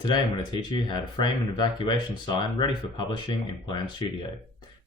Today I'm going to teach you how to frame an evacuation sign ready for publishing in PlanStudio.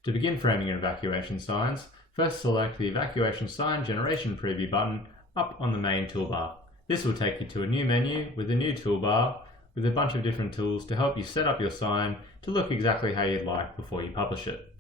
To begin framing your evacuation signs, first select the Evacuation Sign Generation Preview button up on the main toolbar. This will take you to a new menu with a new toolbar with a bunch of different tools to help you set up your sign to look exactly how you'd like before you publish it.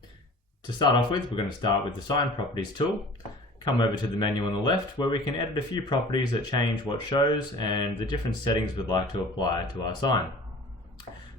To start off with, we're going to start with the Sign Properties tool. Come over to the menu on the left where we can edit a few properties that change what shows and the different settings we'd like to apply to our sign.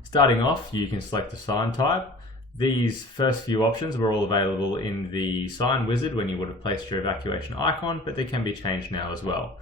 Starting off, you can select the sign type. These first few options were all available in the sign wizard when you would have placed your evacuation icon, but they can be changed now as well.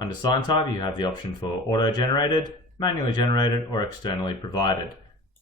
Under sign type, you have the option for auto-generated, manually generated, or externally provided.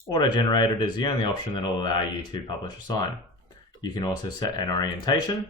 Auto-generated is the only option that will allow you to publish a sign. You can also set an orientation.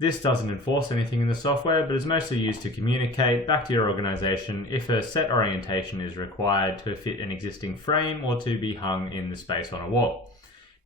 This doesn't enforce anything in the software, but is mostly used to communicate back to your organization if a set orientation is required to fit an existing frame or to be hung in the space on a wall.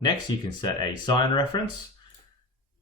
Next, you can set a Cyan Reference.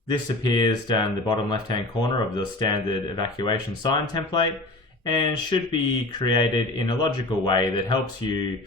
This appears down the bottom left-hand corner of the standard evacuation sign template and should be created in a logical way that helps you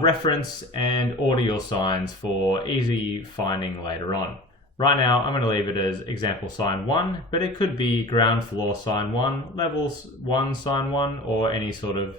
reference and order your signs for easy finding later on. Right now, I'm going to leave it as example sign 1, but it could be ground floor sign 1, levels 1 sign 1, or any sort of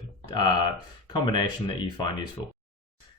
combination that you find useful.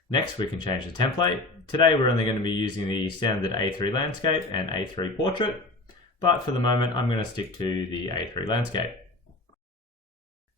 Next, we can change the template. Today, we're only going to be using the standard A3 landscape and A3 portrait, but for the moment, I'm going to stick to the A3 landscape.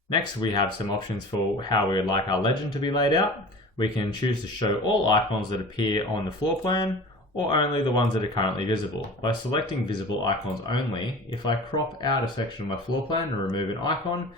Next, we have some options for how we would like our legend to be laid out. We can choose to show all icons that appear on the floor plan, or only the ones that are currently visible. By selecting visible icons only, if I crop out a section of my floor plan and remove an icon,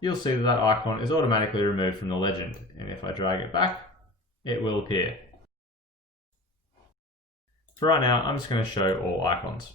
you'll see that icon is automatically removed from the legend. And if I drag it back, it will appear. For right now, I'm just going to show all icons.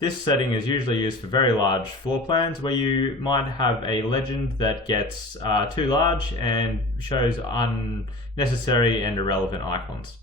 This setting is usually used for very large floor plans where you might have a legend that gets too large and shows unnecessary and irrelevant icons.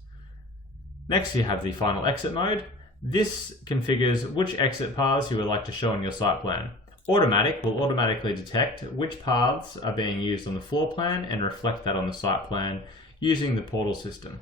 Next, you have the final exit mode. This configures which exit paths you would like to show on your site plan. Automatic will automatically detect which paths are being used on the floor plan and reflect that on the site plan using the portal system.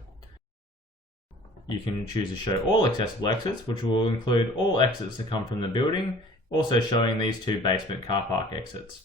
You can choose to show all accessible exits, which will include all exits that come from the building, also showing these two basement car park exits.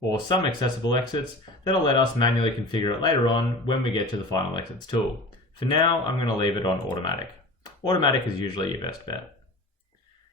Or some accessible exits that'll let us manually configure it later on when we get to the final exits tool. For now, I'm going to leave it on automatic. Automatic is usually your best bet.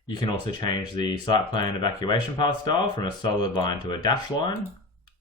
You can also change the site plan evacuation path style from a solid line to a dashed line.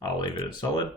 I'll leave it at solid.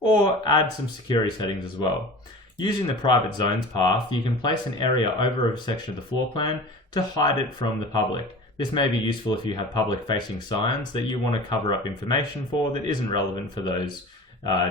Or add some security settings as well. Using the private zones path, you can place an area over a section of the floor plan to hide it from the public. This may be useful if you have public-facing signs that you want to cover up information for that isn't relevant for those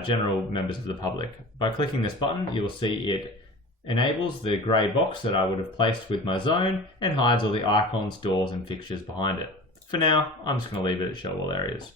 general members of the public. By clicking this button, you will see it enables the grey box that I would have placed with my zone and hides all the icons, doors and fixtures behind it. For now, I'm just going to leave it at show all areas.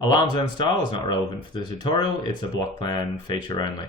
Alarm zone style is not relevant for the tutorial, it's a block plan feature only.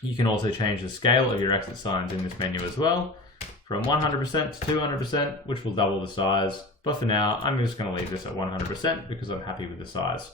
You can also change the scale of your exit signs in this menu as well, from 100% to 200%, which will double the size, but for now, I'm just going to leave this at 100% because I'm happy with the size.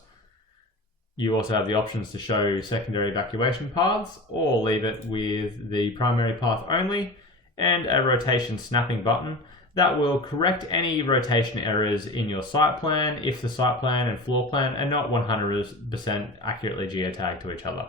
You also have the options to show secondary evacuation paths or leave it with the primary path only, and a rotation snapping button that will correct any rotation errors in your site plan if the site plan and floor plan are not 100% accurately geotagged to each other.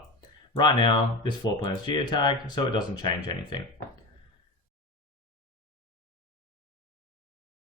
Right now, this floor plan is geotagged, so it doesn't change anything.